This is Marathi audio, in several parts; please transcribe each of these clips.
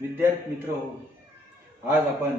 विद्यार्थी मित्र हो, आज आपण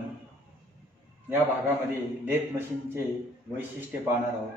या भागामध्ये लेथ मशीनचे वैशिष्ट्ये पाहणार आहोत.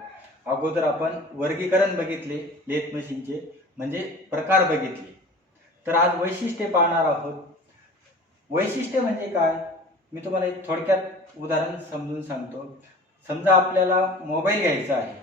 अगोदर आपण वर्गीकरण बघितले, लेथ मशीनचे म्हणजे प्रकार बघितले. तर आज वैशिष्ट्ये पाहणार आहोत. वैशिष्ट्य म्हणजे काय, मी तुम्हाला एक थोडक्यात उदाहरण समजून सांगतो. समजा आपल्याला मोबाईल घ्यायचा आहे,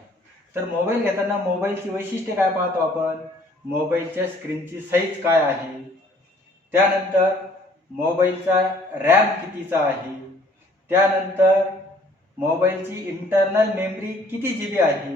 तर मोबाईल घेताना मोबाईलची वैशिष्ट्ये काय पाहतो आपण. मोबाईलच्या स्क्रीनची साईज काय आहे, त्यानंतर मोबाईलचा रॅम कितीचा आहे, त्यानंतर मोबाईलची इंटरनल मेमरी किती GB आहे,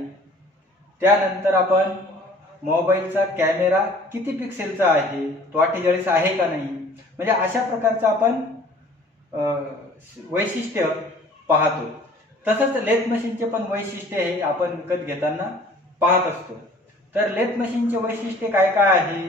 त्यानंतर आपण मोबाईलचा कॅमेरा किती पिक्सेलचा आहे, तो 48 आहे का नाही. म्हणजे अशा प्रकारचं आपण वैशिष्ट्य पाहतो. तसंच लेथ मशीनचे पण वैशिष्ट्य हे आपण विकत घेताना पाहत असतो. तर लेथ मशीनचे वैशिष्ट्य काय काय आहे,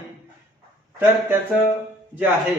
तर त्याचं जे आहे,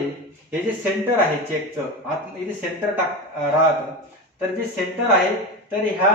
हे जे सेंटर आहे चेकचं आत इथे सेंटर राहतं. तर जे सेंटर आहे, तर ह्या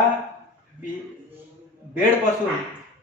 बेडपासून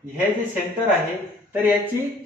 हे जे सेंटर आहे, तर याची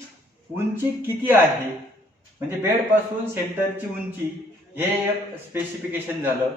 उंची किती आहे, म्हणजे बेडपासून सेंटरची उंची, हे एक स्पेसिफिकेशन झालं.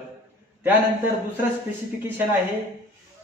त्यानंतर दुसरं स्पेसिफिकेशन आहे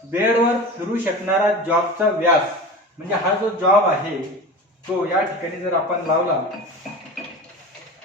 बेडवर फिरू शकणारा जॉबचा व्यास. म्हणजे हा जो जॉब आहे तो या ठिकाणी जर आपण लावला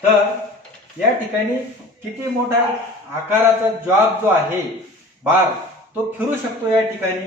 तर या ठिकाणी किती मोठा आकाराचा जॉब जो आहे बार, तो फिरू शकतो या ठिकाणी.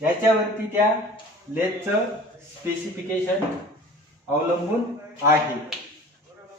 याच्यावरती त्या लेथचं स्पेसिफिकेशन अवलंबून आहे.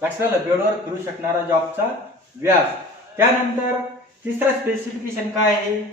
लक्षात आलं, बेडवर फिरू शकणारा जॉबचा व्यास. त्यानंतर तिसरा स्पेसिफिकेशन काय आहे,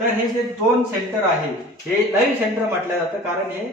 तर हे जे दोन सेंटर आहे, हे लाईव्ह सेंटर म्हटलं जातं, कारण हे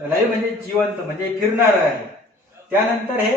लाईव्ह म्हणजे जिवंत, म्हणजे फिरणार आहे. त्यानंतर हे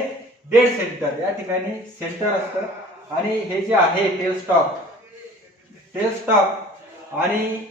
डेड सेंटर, या ठिकाणी सेंटर असतं, आणि हे जे आहे टेल स्टॉप आणि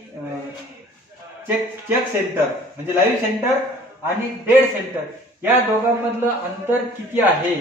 चेक सेंटर, म्हणजे लाईव्ह सेंटर आणि डेड सेंटर, या दोघांमधलं अंतर किती आहे,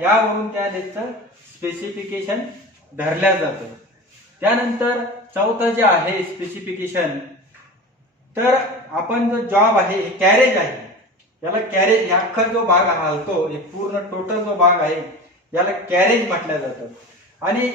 यावरून त्या लेथचं स्पेसिफिकेशन धरल्या जातं. त्यानंतर चौथं जे आहे स्पेसिफिकेशन, तर आपण जो जॉब आहे, कॅरेज आहे, याला कॅरेज, अख्खा जो भाग हलतो, हे पूर्ण टोटल जो भाग आहे, याला कॅरेज म्हटलं जातं. आणि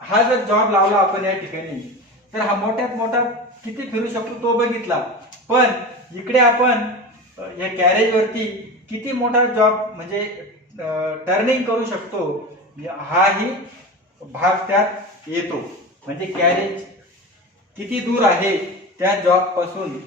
हा जर जॉब लावला आपण या ठिकाणी, तर हा मोठ्यात मोठा किती फिरू शकतो तो बघितला. पण इकडे आपण या कॅरेज वरती किती मोठा जॉब म्हणजे टर्निंग करू शकतो, हाही भाग त्यात येतो. म्हणजे कॅरेज किती दूर आहे त्या जॉब पासून,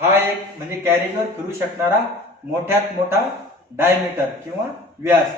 हा एक म्हणजे कॅरेजवर फिरू शकणारा मोठ्यात मोठा डायमीटर किंवा व्यास.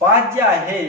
5 जे आहे,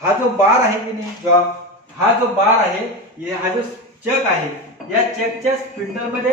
हा जो बार आहे की नाही जॉब, हा जो बार आहे, हा जो चक आहे, या चकच्या स्पिंडल मध्ये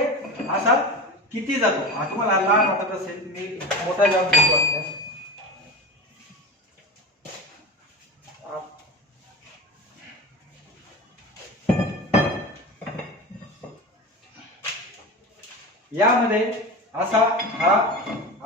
असा किती जातो. हा तुम्हाला लहान वाटत असेल, मी मोठा जॉब घेतो आपल्यास. यामध्ये असा हा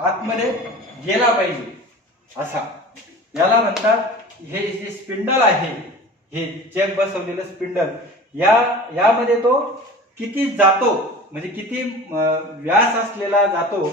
आतमध्ये गेला पाहिजे असा, याला म्हणतात. हे जे स्पिंडल आहे, हे चेक बसवलेलं स्पिंडल, यामध्ये तो किती जातो, म्हणजे किती व्यास असलेला जातो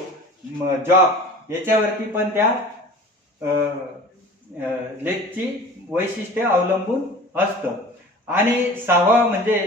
जॉब, याच्यावरती पण त्या लेथची वैशिष्ट्य अवलंबून असतं. आणि 6वा म्हणजे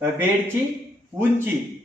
बेडची उंची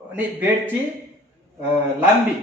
आणि बेडची लांबी.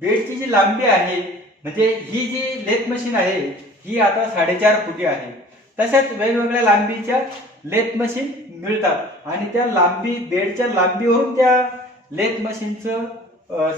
बेडची जी लांबी आहे, म्हणजे ही जी लेथ मशीन आहे, ही आता 4.5 फुटी आहे. तशाच वेगवेगळ्या लांबीच्या लेथ मशीन मिळतात, आणि त्या लांबी, बेडच्या लांबीवरून त्या लेथ मशीनचं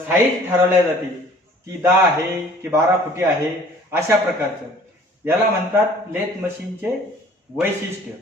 साईज ठरवल्या जाते, की 10 आहे की 12 फुटी आहे, अशा प्रकारचं. याला म्हणतात लेथ मशीनचे वैशिष्ट्य.